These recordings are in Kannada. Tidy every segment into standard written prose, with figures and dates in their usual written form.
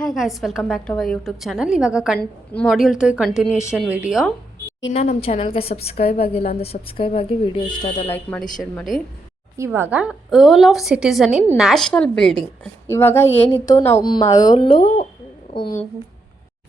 Hi guys, welcome back to our YouTube channel. ಇವಾಗ ಮಾಡ್ಯೂಲ್ 3 ಕಂಟಿನ್ಯೂಷನ್ ವಿಡಿಯೋ. ಇನ್ನು ನಮ್ಮ ಚಾನಲ್ಗೆ ಸಬ್ಸ್ಕ್ರೈಬ್ ಆಗಿಲ್ಲ ಅಂದರೆ ಸಬ್ಸ್ಕ್ರೈಬ್ ಆಗಿ, ವಿಡಿಯೋ ಇಷ್ಟ ಆದರೆ ಲೈಕ್ ಮಾಡಿ, ಶೇರ್ ಮಾಡಿ. ಇವಾಗ role of citizen in national building. ಇವಾಗ ಏನಿತ್ತು, ನಮ್ಮ ರೋಲು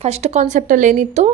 ಫಸ್ಟ್ ಕಾನ್ಸೆಪ್ಟಲ್ಲಿ ಏನಿತ್ತು,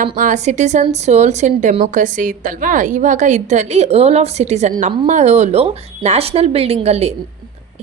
ನಮ್ಮ ಸಿಟಿಸನ್ಸ್ ರೋಲ್ಸ್ ಇನ್ ಡೆಮೋಕ್ರಸಿ ಇತ್ತಲ್ವಾ. ಇವಾಗ ಇದರಲ್ಲಿ ರೋಲ್ ಆಫ್ ಸಿಟಿಸನ್, ನಮ್ಮ ರೋಲು ನ್ಯಾಷನಲ್ ಬಿಲ್ಡಿಂಗಲ್ಲಿ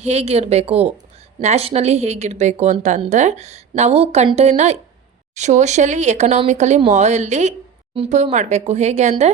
ಹೇಗಿರಬೇಕು, ನ್ಯಾಷನಲಿ ಹೇಗಿರಬೇಕು ಅಂತ ಅಂದರೆ, ನಾವು ಕಂಟ್ರಿನ ಸೋಷಲಿ, ಎಕನಾಮಿಕಲಿ, ಮಾರಲಿ ಇಂಪ್ರೂವ್ ಮಾಡಬೇಕು. ಹೇಗೆ ಅಂದರೆ,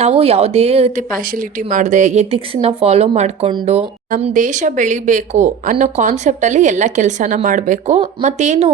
ನಾವು ಯಾವುದೇ ರೀತಿ ಪಾರ್ಶಿಯಾಲಿಟಿ ಮಾಡದೆ ಎಥಿಕ್ಸನ್ನ ಫಾಲೋ ಮಾಡಿಕೊಂಡು ನಮ್ಮ ದೇಶ ಬೆಳಿಬೇಕು ಅನ್ನೋ ಕಾನ್ಸೆಪ್ಟಲ್ಲಿ ಎಲ್ಲ ಕೆಲಸನ ಮಾಡಬೇಕು. ಮತ್ತೇನು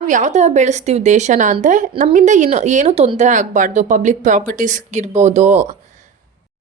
ನಾವು ಯಾವ ಥರ ಬೆಳೆಸ್ತೀವಿ ದೇಶನ ಅಂದರೆ, ನಮ್ಮಿಂದ ಏನೂ ತೊಂದರೆ ಆಗಬಾರ್ದು. ಪಬ್ಲಿಕ್ ಪ್ರಾಪರ್ಟೀಸ್ಗಿರ್ಬೋದು,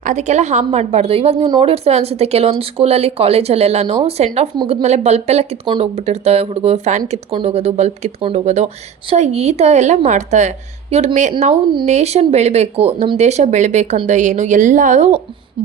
ಅದಕ್ಕೆಲ್ಲ ಹಾರ್ಮ್ ಮಾಡಬಾರ್ದು. ಇವಾಗ ನೀವು ನೋಡಿರ್ತೀವಿ ಅನಿಸುತ್ತೆ, ಕೆಲವೊಂದು ಸ್ಕೂಲಲ್ಲಿ, ಕಾಲೇಜಲ್ಲೆಲ್ಲನೂ ಸೆಂಡ್ ಆಫ್ ಮುಗಿದ್ಮೇಲೆ ಬಲ್ಪೆಲ್ಲ ಕಿತ್ಕೊಂಡು ಹೋಗ್ಬಿಟ್ಟಿರ್ತಾರೆ ಹುಡುಗರು. ಫ್ಯಾನ್ ಕಿತ್ಕೊಂಡು ಹೋಗೋದು, ಬಲ್ಪ್ ಕಿತ್ಕೊಂಡು ಹೋಗೋದು. ಸೊ ಈ ಥರ ಎಲ್ಲ ಮಾಡ್ತಾರೆ. ನಾವು ನೇಷನ್ ಬೆಳಿಬೇಕು, ನಮ್ಮ ದೇಶ ಬೆಳಿಬೇಕಂದ್ರೆ ಏನು, ಎಲ್ಲರೂ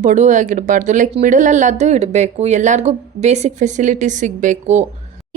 ಬಡವರಾಗಿರಬಾರ್ದು, ಲೈಕ್ ಮಿಡಲಲ್ಲಾದರೂ ಇಡಬೇಕು, ಎಲ್ಲರಿಗೂ ಬೇಸಿಕ್ ಫೆಸಿಲಿಟೀಸ್ ಸಿಗಬೇಕು.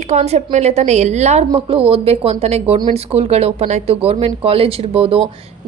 ಈ ಕಾನ್ಸೆಪ್ಟ್ ಮೇಲೆ ತಾನೇ ಎಲ್ಲರ ಮಕ್ಕಳು ಓದಬೇಕು ಅಂತಲೇ ಗೌರ್ಮೆಂಟ್ ಸ್ಕೂಲ್ಗಳು ಓಪನ್ ಆಯಿತು. ಗೌರ್ಮೆಂಟ್ ಕಾಲೇಜ್ ಇರ್ಬೋದು.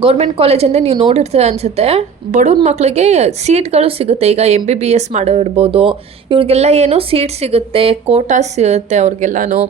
ಗೌರ್ಮೆಂಟ್ ಕಾಲೇಜ್ ಅಂದರೆ ನೀವು ನೋಡಿರ್ತೀರ ಅನಿಸುತ್ತೆ, ಬಡವ್ರ ಮಕ್ಕಳಿಗೆ ಸೀಟ್ಗಳು ಸಿಗುತ್ತೆ. ಈಗ MBBS ಮಾಡೋ ಇರ್ಬೋದು, ಇವ್ರಿಗೆಲ್ಲ ಏನು ಸೀಟ್ ಸಿಗುತ್ತೆ, ಕೋಟಾಸ್ ಇರುತ್ತೆ ಅವ್ರಿಗೆಲ್ಲನೂ,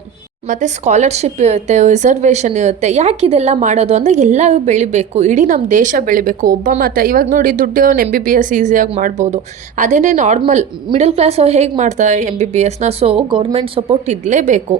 ಮತ್ತು ಸ್ಕಾಲರ್ಶಿಪ್ ಇರುತ್ತೆ, ರಿಸರ್ವೇಷನ್ ಇರುತ್ತೆ. ಯಾಕೆ ಇದೆಲ್ಲ ಮಾಡೋದು ಅಂದರೆ, ಎಲ್ಲರೂ ಬೆಳಿಬೇಕು, ಇಡೀ ನಮ್ಮ ದೇಶ ಬೆಳಿಬೇಕು. ಒಬ್ಬ ಮಾತ್ರ ಇವಾಗ ನೋಡಿ, ದುಡ್ಡಿರೋನು MBBS ಈಸಿಯಾಗಿ ಮಾಡ್ಬೋದು. ಅದೇನೇ ನಾರ್ಮಲ್ ಮಿಡಲ್ ಕ್ಲಾಸ್ ಅವ್ರು ಹೇಗೆ ಮಾಡ್ತಾರೆ MBBSನ? ಸೊ ಗೌರ್ಮೆಂಟ್ ಸಪೋರ್ಟ್ ಇರಲೇಬೇಕು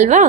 ಅಲ್ವಾ.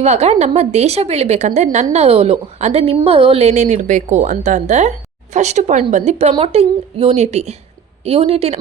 ಇವಾಗ ನಮ್ಮ ದೇಶ ಬೆಳಿಬೇಕಂದ್ರೆ ನನ್ನ ರೋಲು ಅಂದರೆ, ನಿಮ್ಮ ರೋಲ್ ಏನೇನಿರಬೇಕು ಅಂತ ಅಂದರೆ, ಫಸ್ಟ್ ಪಾಯಿಂಟ್ ಬಂದು ಪ್ರಮೋಟಿಂಗ್ ಯೂನಿಟಿ.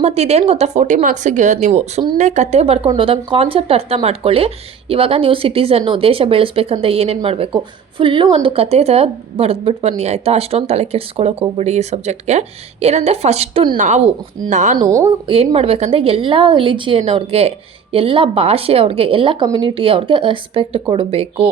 ಮತ್ತು ಇದೇನು ಗೊತ್ತಾ, 40 ಮಾರ್ಕ್ಸಿಗೆ ನೀವು ಸುಮ್ಮನೆ ಕತೆ ಬರ್ಕೊಂಡು ಹೋದಂಗೆ ಕಾನ್ಸೆಪ್ಟ್ ಅರ್ಥ ಮಾಡ್ಕೊಳ್ಳಿ. ಇವಾಗ ನೀವು ಸಿಟಿಸನ್ನು, ದೇಶ ಬೆಳೆಸ್ಬೇಕಂದ್ರೆ ಏನೇನು ಮಾಡಬೇಕು, ಫುಲ್ಲು ಒಂದು ಕತೆ ಥರ ಬರೆದ್ಬಿಟ್ಟು ಬನ್ನಿ, ಆಯಿತಾ? ಅಷ್ಟೊಂದು ತಲೆ ಕೆಡಿಸ್ಕೊಳಕ್ಕೆ ಹೋಗ್ಬಿಡಿ ಈ ಸಬ್ಜೆಕ್ಟ್ಗೆ. ಏನಂದರೆ, ಫಸ್ಟು ನಾನು ಏನು ಮಾಡಬೇಕಂದ್ರೆ, ಎಲ್ಲ ರಿಲಿಜಿಯನ್ ಅವ್ರಿಗೆ, ಎಲ್ಲ ಭಾಷೆ ಅವ್ರಿಗೆ, ಎಲ್ಲ ಕಮ್ಯುನಿಟಿ ಅವ್ರಿಗೆ ರೆಸ್ಪೆಕ್ಟ್ ಕೊಡಬೇಕು,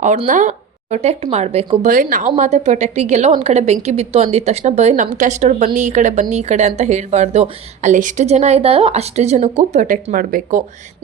ಅವ್ರನ್ನ ಪ್ರೊಟೆಕ್ಟ್ ಮಾಡಬೇಕು. ಬರೀ ನಾವು ಮಾತ್ರ ಪ್ರೊಟೆಕ್ಟ್. ಈಗೆಲ್ಲ ಒಂದು ಕಡೆ ಬೆಂಕಿ ಬಿತ್ತು ಅಂದಿದ ತಕ್ಷಣ ಬರೀ ನಮ್ಮ ಕ್ಯಾಸ್ಟವ್ರು ಬನ್ನಿ ಈ ಕಡೆ, ಬನ್ನಿ ಈ ಕಡೆ ಅಂತ ಹೇಳಬಾರ್ದು. ಅಲ್ಲಿ ಎಷ್ಟು ಜನ ಇದ್ದಾರೋ ಅಷ್ಟು ಜನಕ್ಕೂ ಪ್ರೊಟೆಕ್ಟ್ ಮಾಡಬೇಕು.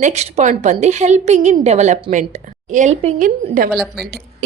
ನೆಕ್ಸ್ಟ್ ಪಾಯಿಂಟ್ ಬಂದು ಹೆಲ್ಪಿಂಗ್ ಇನ್ ಡೆವಲಪ್ಮೆಂಟ್.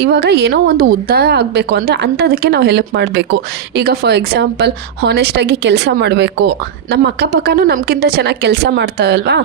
ಇವಾಗ ಏನೋ ಒಂದು ಉದ್ಧಾರ ಆಗಬೇಕು ಅಂದರೆ ಅಂಥದಕ್ಕೆ ನಾವು ಹೆಲ್ಪ್ ಮಾಡಬೇಕು. ಈಗ ಫಾರ್ ಎಕ್ಸಾಂಪಲ್, ಹಾನೆಸ್ಟಾಗಿ ಕೆಲಸ ಮಾಡಬೇಕು. ನಮ್ಮ ಅಕ್ಕಪಕ್ಕನೂ ನಮಗಿಂತ ಚೆನ್ನಾಗಿ ಕೆಲಸ ಮಾಡ್ತಾರಲ್ವಾ,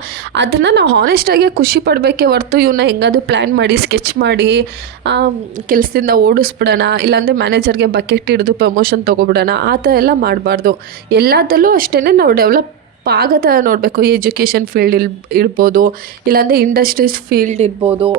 ಅದನ್ನು ನಾವು ಹಾನೆಸ್ಟಾಗಿ ಖುಷಿ ಪಡಬೇಕೇ ಹೊರ್ತು, ಇವನ್ನ ಹೆಂಗಾದರೂ ಪ್ಲ್ಯಾನ್ ಮಾಡಿ, ಸ್ಕೆಚ್ ಮಾಡಿ ಕೆಲಸದಿಂದ ಓಡಿಸ್ಬಿಡೋಣ, ಇಲ್ಲಾಂದರೆ ಮ್ಯಾನೇಜರ್ಗೆ ಬಕೆಟ್ ಹಿಡಿದು ಪ್ರಮೋಷನ್ ತೊಗೊಬಿಡೋಣ, ಆ ಥರ ಎಲ್ಲ ಮಾಡಬಾರ್ದು. ಎಲ್ಲದರಲ್ಲೂ ಅಷ್ಟೇ ನಾವು ಡೆವಲಪ್ ಆಗೋ ಥರ ನೋಡಬೇಕು. ಎಜುಕೇಷನ್ ಫೀಲ್ಡ್ ಇರ್ಬೋದು, ಇಲ್ಲಾಂದರೆ ಇಂಡಸ್ಟ್ರೀಸ್ ಫೀಲ್ಡ್ ಇರ್ಬೋದು.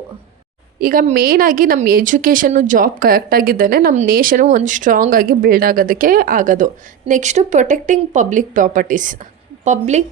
ಈಗ ಮೇಯ್ನಾಗಿ ನಮ್ಮ ಎಜುಕೇಷನ್ನು, ಜಾಬ್ ಕರೆಕ್ಟಾಗಿದ್ದೇ ನಮ್ಮ ನೇಷನು ಒಂದು ಸ್ಟ್ರಾಂಗ್ ಆಗಿ ಬಿಲ್ಡ್ ಆಗೋದಕ್ಕೆ ಆಗೋದು. ನೆಕ್ಸ್ಟು ಪ್ರೊಟೆಕ್ಟಿಂಗ್ ಪಬ್ಲಿಕ್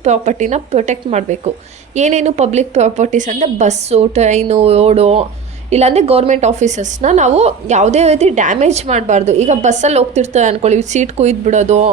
ಪ್ರಾಪರ್ಟಿನ ಪ್ರೊಟೆಕ್ಟ್ ಮಾಡಬೇಕು. ಏನೇನು ಪಬ್ಲಿಕ್ ಪ್ರಾಪರ್ಟೀಸ್ ಅಂದರೆ, ಬಸ್ಸು, ಟ್ರೈನು, ರೋಡು, ಇಲ್ಲಾಂದರೆ ಗೌರ್ಮೆಂಟ್ ಆಫೀಸಸ್ನ ನಾವು ಯಾವುದೇ ರೀತಿ ಡ್ಯಾಮೇಜ್ ಮಾಡಬಾರ್ದು. ಈಗ ಬಸ್ಸಲ್ಲಿ ಹೋಗ್ತಿರ್ತಾರೆ ಅಂದ್ಕೊಳ್ಳಿ, ಸೀಟ್ ಕುಯ್ದು ಬಿಡೋದು,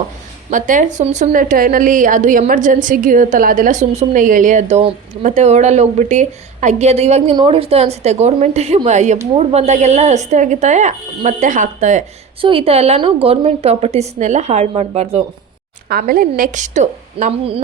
ಮತ್ತು ಸುಮ್ಮನೆ ಟ್ರೈನಲ್ಲಿ ಅದು ಎಮರ್ಜೆನ್ಸಿಗೆ ಇರುತ್ತಲ್ಲ, ಅದೆಲ್ಲ ಸುಮ್ಮನೆ ಎಳೆಯೋದು, ಮತ್ತು ರೋಡಲ್ಲಿ ಹೋಗ್ಬಿಟ್ಟು ಅಗ್ಯೋದು. ಇವಾಗ ನೀವು ನೋಡಿರ್ತಾರೆ ಅನಿಸುತ್ತೆ, ಗೌರ್ಮೆಂಟಿಗೆ ಮೂಡ್ ಬಂದಾಗೆಲ್ಲ ರಸ್ತೆ ಆಗಿರ್ತಾರೆ ಮತ್ತೆ ಹಾಕ್ತಾರೆ. ಸೊ ಈ ಥರ ಎಲ್ಲನೂ ಗೌರ್ಮೆಂಟ್ ಪ್ರಾಪರ್ಟೀಸ್ನೆಲ್ಲ ಹಾಳು ಮಾಡಬಾರ್ದು. ಆಮೇಲೆ ನೆಕ್ಸ್ಟು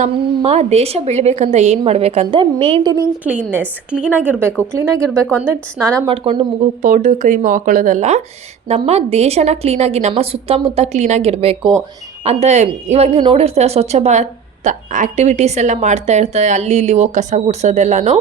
ನಮ್ಮ ದೇಶ ಬೆಳಿಬೇಕಂದ್ರೆ ಏನು ಮಾಡಬೇಕಂದ್ರೆ, ಮೇಂಟೈನಿಂಗ್ ಕ್ಲೀನಾಗಿರಬೇಕು ಅಂದರೆ ಸ್ನಾನ ಮಾಡಿಕೊಂಡು ಮುಖಕ್ಕೆ ಪೌಡ್ರು, ಕ್ರೀಮು ಹಾಕೊಳ್ಳೋದಲ್ಲ. ನಮ್ಮ ದೇಶನ ಕ್ಲೀನಾಗಿ, ನಮ್ಮ ಸುತ್ತಮುತ್ತ ಕ್ಲೀನಾಗಿರಬೇಕು. ಅಂದರೆ ಇವಾಗ ನೀವು ನೋಡಿರ್ತೀರ, ಸ್ವಚ್ಛ ಭಾರತ್ ಆ್ಯಕ್ಟಿವಿಟೀಸ್ ಎಲ್ಲ ಮಾಡ್ತಾ ಇರ್ತಾರೆ, ಅಲ್ಲಿ ಇಲ್ಲಿ ಹೋಗಿ ಕಸ ಗುಡಿಸೋದೆಲ್ಲನೂ.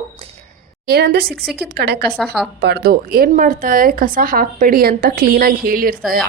ಏನಂದರೆ, ಸಿಕ್ಕಿದ ಕಡೆ ಕಸ ಹಾಕಬಾರ್ದು. ಏನು ಮಾಡ್ತಾರೆ, ಕಸ ಹಾಕಬೇಡಿ ಅಂತ ಕ್ಲೀನಾಗಿ ಹೇಳಿರ್ತಾರೆ,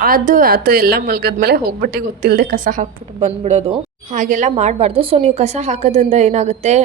ಅದು ಎಲ್ಲ ಮಲಗಿದ್ಮೇಲೆ ಹೋಗ್ಬಿಟ್ಟು ಗೊತ್ತಿಲ್ಲದೆ ಕಸ ಹಾಕ್ಬಿಟ್ಟು ಬಂದುಬಿಡೋದು. ಹಾಗೆಲ್ಲ ಮಾಡಬಾರ್ದು. ಸೊ ನೀವು ಕಸ ಹಾಕೋದ್ರಿಂದ ಏನಾಗುತ್ತೆ,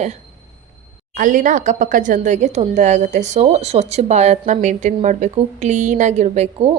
ಅಲ್ಲಿನ ಅಕ್ಕಪಕ್ಕ ಜನರಿಗೆ ತೊಂದರೆ ಆಗುತ್ತೆ. ಸೊ ಸ್ವಚ್ಛ ಭಾರತ್ನ ಮೇಂಟೈನ್ ಮಾಡಬೇಕು, ಕ್ಲೀನಾಗಿರಬೇಕು,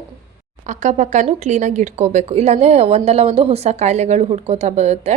ಅಕ್ಕಪಕ್ಕನೂ ಕ್ಲೀನಾಗಿ ಇಟ್ಕೋಬೇಕು. ಇಲ್ಲಾಂದರೆ ಒಂದಲ್ಲ ಒಂದು ಹೊಸ ಕಾಯಿಲೆಗಳು ಹುಡ್ಕೋತಾ ಬರುತ್ತೆ.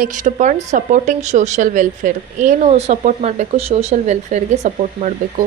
Next point, supporting social welfare. ಏನು ಸಪೋರ್ಟ್ ಮಾಡಬೇಕು, ಸೋಷಲ್ ವೆಲ್ಫೇರ್ಗೆ ಸಪೋರ್ಟ್ ಮಾಡಬೇಕು.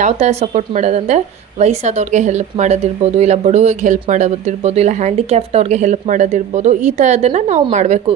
ಯಾವ ಥರ ಸಪೋರ್ಟ್ ಮಾಡೋದಂದರೆ, ವಯಸ್ಸಾದವ್ರಿಗೆ ಹೆಲ್ಪ್ ಮಾಡೋದಿರ್ಬೋದು, ಇಲ್ಲ ಬಡವರಿಗೆ ಹೆಲ್ಪ್ ಮಾಡೋದಿರ್ಬೋದು, ಇಲ್ಲ ಹ್ಯಾಂಡಿಕ್ಯಾಪ್ಟ್ ಅವ್ರಿಗೆ ಹೆಲ್ಪ್ ಮಾಡೋದಿರ್ಬೋದು. ಈ ಥರದನ್ನು ನಾವು ಮಾಡಬೇಕು.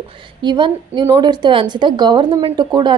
ಈವನ್ ನೀವು ನೋಡಿರ್ತೀವಿ ಅನಿಸುತ್ತೆ, ಗವರ್ನಮೆಂಟು ಕೂಡ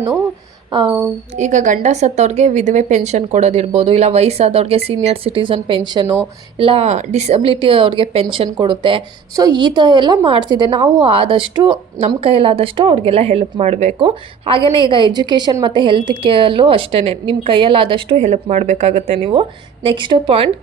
ಈಗ ಗಂಡ ಸತ್ತವ್ರಿಗೆ ವಿಧವೆ ಪೆನ್ಷನ್ ಕೊಡೋದಿರ್ಬೋದು, ಇಲ್ಲ ವಯಸ್ಸಾದವ್ರಿಗೆ ಸೀನಿಯರ್ ಸಿಟಿಸನ್ ಪೆನ್ಷನು, ಇಲ್ಲ ಡಿಸಬಿಲಿಟಿ ಅವ್ರಿಗೆ ಪೆನ್ಷನ್ ಕೊಡುತ್ತೆ. ಸೊ ಈ ಥರ ಎಲ್ಲ ಮಾಡ್ತಿದೆ. ನಾವು ಆದಷ್ಟು ನಮ್ಮ ಕೈಯಲ್ಲಾದಷ್ಟು ಅವ್ರಿಗೆಲ್ಲ ಹೆಲ್ಪ್ ಮಾಡಬೇಕು. ಹಾಗೆಯೇ ಈಗ ಎಜುಕೇಷನ್ ಮತ್ತು ಹೆಲ್ತ್ ಕೇರಲ್ಲೂ ಅಷ್ಟೇ, ನಿಮ್ಮ ಕೈಯಲ್ಲಾದಷ್ಟು ಹೆಲ್ಪ್ ಮಾಡಬೇಕಾಗುತ್ತೆ ನೀವು. Next point,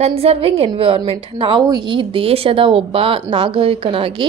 conserving environment. ನಾವು ಈ ದೇಶದ ಒಬ್ಬ ನಾಗರಿಕನಾಗಿ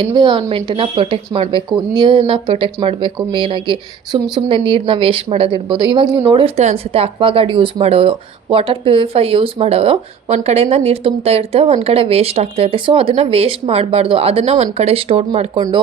ಎನ್ವಿರಾನ್ಮೆಂಟನ್ನು ಪ್ರೊಟೆಕ್ಟ್ ಮಾಡಬೇಕು, ನೀರನ್ನು ಪ್ರೊಟೆಕ್ಟ್ ಮಾಡಬೇಕು. ಮೇನಾಗಿ ಸುಮ್ಮನೆ ನೀರನ್ನ ವೇಸ್ಟ್ ಮಾಡೋದಿರ್ಬೋದು. ಇವಾಗ ನೀವು ನೋಡಿರ್ತೀರ ಅನಿಸುತ್ತೆ, ಅಕ್ವಾಗಾರ್ಡ್ ಯೂಸ್ ಮಾಡೋರು, ವಾಟರ್ ಪ್ಯೂರಿಫೈ ಯೂಸ್ ಮಾಡೋರು ಒಂದು ಕಡೆಯಿಂದ ನೀರು ತುಂಬ್ತಾ ಇರ್ತೇವೆ, ಒಂದು ಕಡೆ ವೇಸ್ಟ್ ಆಗ್ತಾಯಿರುತ್ತೆ. ಸೊ ಅದನ್ನು ವೇಸ್ಟ್ ಮಾಡಬಾರ್ದು. ಅದನ್ನು ಒಂದು ಕಡೆ ಸ್ಟೋರ್ ಮಾಡಿಕೊಂಡು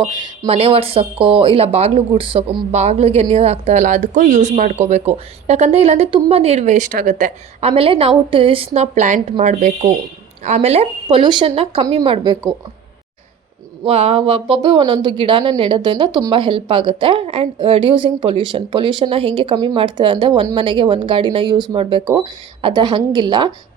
ಮನೆ ಒರ್ಸೋಕ್ಕೋ ಇಲ್ಲ ಬಾಗಿಲು ಗುಡ್ಸೋಕ್ಕೋ, ಬಾಗಿಲಿಗೆ ನೀರು ಹಾಕ್ತಾರಲ್ಲ ಅದಕ್ಕೂ ಯೂಸ್ ಮಾಡ್ಕೋಬೇಕು. ಯಾಕಂದರೆ ಇಲ್ಲಾಂದರೆ ತುಂಬ ನೀರು ವೇಸ್ಟ್ ಆಗುತ್ತೆ. ಆಮೇಲೆ ನಾವು ಟ್ರೀಸ್ನ ಪ್ಲ್ಯಾಂಟ್ ಮಾಡಬೇಕು. ಆಮೇಲೆ ಪೊಲ್ಯೂಷನ್ನ ಕಮ್ಮಿ ಮಾಡಬೇಕು. ಒಬ್ಬೊಬ್ಬರು ಒಂದೊಂದು ಗಿಡನ ನೆಡೋದ್ರಿಂದ ತುಂಬ ಹೆಲ್ಪ್ ಆಗುತ್ತೆ. ಆ್ಯಂಡ್ ರೆಡ್ಯೂಸಿಂಗ್ ಪೊಲ್ಯೂಷನ್ನ ಹೇಗೆ ಕಮ್ಮಿ ಮಾಡ್ತಾರೆ ಅಂದರೆ, ಒಂದು ಮನೆಗೆ ಒಂದು ಗಾಡಿನ ಯೂಸ್ ಮಾಡಬೇಕು. ಆದರೆ ಹಾಗಿಲ್ಲ,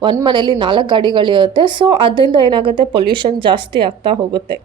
ಒಂದು ಮನೇಲಿ 4 ಗಾಡಿಗಳಿರುತ್ತೆ. ಸೊ ಅದರಿಂದ ಏನಾಗುತ್ತೆ, ಪೊಲ್ಯೂಷನ್ ಜಾಸ್ತಿ ಆಗ್ತಾ ಹೋಗುತ್ತೆ.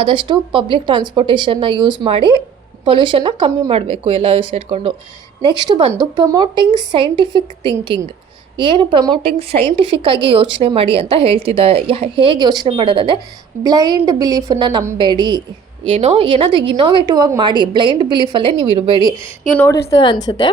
ಆದಷ್ಟು ಪಬ್ಲಿಕ್ ಟ್ರಾನ್ಸ್ಪೋರ್ಟೇಷನ್ನ ಯೂಸ್ ಮಾಡಿ ಪೊಲ್ಯೂಷನ್ನ ಕಮ್ಮಿ ಮಾಡಬೇಕು ಎಲ್ಲರೂ ಸೇರಿಕೊಂಡು. ನೆಕ್ಸ್ಟ್ ಬಂದು ಪ್ರಮೋಟಿಂಗ್ ಸೈಂಟಿಫಿಕ್ ಥಿಂಕಿಂಗ್. ಏನು ಪ್ರಮೋಟಿಂಗ್ ಸೈಂಟಿಫಿಕ್ಕಾಗಿ ಯೋಚನೆ ಮಾಡಿ ಅಂತ ಹೇಳ್ತಿದ್ದಾರೆ. ಹೇಗೆ ಯೋಚನೆ ಮಾಡೋದಂದರೆ, ಬ್ಲೈಂಡ್ ಬಿಲೀಫನ್ನು ನಂಬೇಡಿ. ಏನಾದರೂ ಇನೋವೇಟಿವ್ ಆಗಿ ಮಾಡಿ, ಬ್ಲೈಂಡ್ ಬಿಲೀಫಲ್ಲೇ ನೀವು ಇರಬೇಡಿ. ನೀವು ನೋಡಿರ್ತೀರ ಅನಿಸುತ್ತೆ,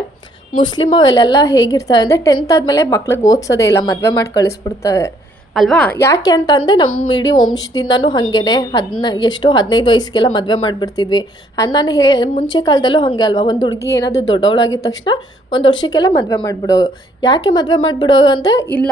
ಮುಸ್ಲಿಮವೆಲ್ಲ ಹೇಗಿರ್ತಾರೆ ಅಂದರೆ 10th ಆದಮೇಲೆ ಮಕ್ಳಿಗೆ ಓದಿಸೋದೇ ಇಲ್ಲ, ಮದುವೆ ಮಾಡಿ ಕಳಿಸ್ಬಿಡ್ತಾರೆ ಅಲ್ವಾ. ಯಾಕೆ ಅಂತ ಅಂದರೆ, ನಮ್ಮ ಇಡೀ ವಂಶದಿಂದನೂ ಹಾಗೇ 15 ವಯಸ್ಸಿಗೆಲ್ಲ ಮದುವೆ ಮಾಡಿಬಿಡ್ತಿದ್ವಿ. ನಾನು ಮುಂಚೆ ಕಾಲದಲ್ಲೂ ಹಾಗೆ ಅಲ್ವಾ, ಒಂದು ಹುಡುಗಿ ಏನಾದರೂ ದೊಡ್ಡವಳಾಗಿದ್ದ ತಕ್ಷಣ 1 ವರ್ಷಕ್ಕೆಲ್ಲ ಮದುವೆ ಮಾಡಿಬಿಡೋರು. ಯಾಕೆ ಮದುವೆ ಮಾಡಿಬಿಡೋರು ಅಂದರೆ, ಇಲ್ಲ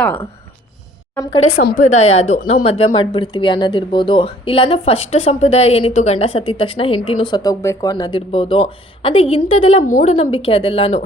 ನಮ್ಮ ಕಡೆ ಸಂಪ್ರದಾಯ ಅದು, ನಾವು ಮದುವೆ ಮಾಡಿಬಿಡ್ತೀವಿ ಅನ್ನೋದಿರ್ಬೋದು. ಇಲ್ಲಾಂದರೆ ಫಸ್ಟ್ ಸಂಪ್ರದಾಯ ಏನಿತ್ತು, ಗಂಡ ಸತ್ತಿದ ತಕ್ಷಣ ಹೆಂಡತಿನೂ ಸತ್ತೋಗ್ಬೇಕು ಅನ್ನೋದಿರ್ಬೋದು. ಅಂದರೆ ಇಂಥದ್ದೆಲ್ಲ ಮೂಢನಂಬಿಕೆ ಅದೆಲ್ಲನೂ,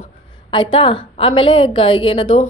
ಆಯಿತಾ. ಆಮೇಲೆ ಏನದು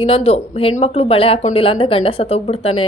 ಇನ್ನೊಂದು, ಹೆಣ್ಮಕ್ಳು ಬಳೆ ಹಾಕ್ಕೊಂಡಿಲ್ಲ ಅಂದರೆ ಗಂಡ ಸತ್ತೋಗ್ಬಿಡ್ತಾನೆ,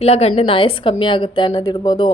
ಇಲ್ಲ ಗಂಡನ ಆಯಸ್ಸು ಕಮ್ಮಿ ಆಗುತ್ತೆ ಅನ್ನೋದಿರ್ಬೋದು.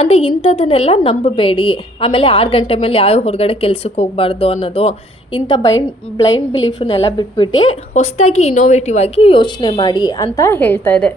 ಅಂದರೆ ಇಂಥದ್ದನ್ನೆಲ್ಲ ನಂಬಬೇಡಿ. ಆಮೇಲೆ 6 ಗಂಟೆ ಮೇಲೆ ಯಾವ ಹೊರಗಡೆ ಕೆಲ್ಸಕ್ಕೆ ಹೋಗಬಾರ್ದು ಅನ್ನೋದು, ಇಂಥ ಬ್ಲೈಂಡ್ ಬಿಲೀಫನ್ನೆಲ್ಲ ಬಿಟ್ಬಿಟ್ಟು ಹೊಸದಾಗಿ ಇನೋವೇಟಿವ್ ಆಗಿ ಯೋಚನೆ ಮಾಡಿ ಅಂತ ಹೇಳ್ತಾ ಇದೆ.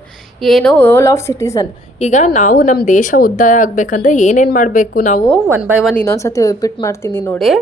Role of citizen. ಈಗ ನಾವು ನಮ್ಮ ದೇಶ ಉದ್ಧಾರ ಆಗಬೇಕಂದ್ರೆ ಏನೇನು ಮಾಡಬೇಕು, ನಾವು 1 by 1 ಇನ್ನೊಂದು ಸತಿ ರಿಪೀಟ್ ಮಾಡ್ತೀನಿ ನೋಡಿ.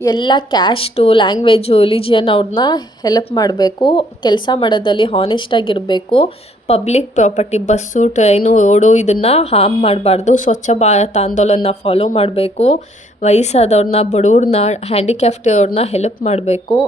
ಎಲ್ಲ ಕ್ಯಾಸ್ಟು, ಲ್ಯಾಂಗ್ವೇಜು, ರಿಲಿಜಿಯನ್ ಅವ್ರನ್ನ ಹೆಲ್ಪ್ ಮಾಡಬೇಕು. ಕೆಲಸ ಮಾಡೋದಲ್ಲಿ ಹಾನೆಸ್ಟಾಗಿರಬೇಕು. Public property, bus, train, road ಇದನ್ನು ಹಾರ್ಮ್ ಮಾಡಬಾರ್ದು. ಸ್ವಚ್ಛ ಭಾರತ್ ಆಂದೋಲನ ಫಾಲೋ ಮಾಡಬೇಕು. ವಯಸ್ಸಾದವ್ರನ್ನ, ಬಡವ್ರನ್ನ, ಹ್ಯಾಂಡಿಕ್ಯಾಫ್ಟ್ ಅವ್ರನ್ನ ಹೆಲ್ಪ್ ಮಾಡಬೇಕು.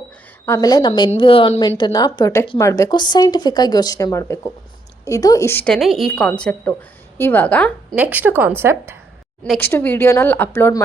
ಆಮೇಲೆ ನಮ್ಮ ಎನ್ವಿರಾನ್ಮೆಂಟನ್ನು ಪ್ರೊಟೆಕ್ಟ್ ಮಾಡಬೇಕು. ಸೈಂಟಿಫಿಕ್ಕಾಗಿ ಯೋಚನೆ ಮಾಡಬೇಕು. ಇದು ಇಷ್ಟೇ ಈ ಕಾನ್ಸೆಪ್ಟು. ಇವಾಗ ನೆಕ್ಸ್ಟ್ ಕಾನ್ಸೆಪ್ಟ್ ನೆಕ್ಸ್ಟ್ ವೀಡಿಯೋನಲ್ಲಿ ಅಪ್ಲೋಡ್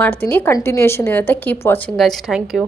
ಮಾಡ್ತೀನಿ. ಕಂಟಿನ್ಯೂಷನ್ ಇರುತ್ತೆ. Keep watching guys. Thank you.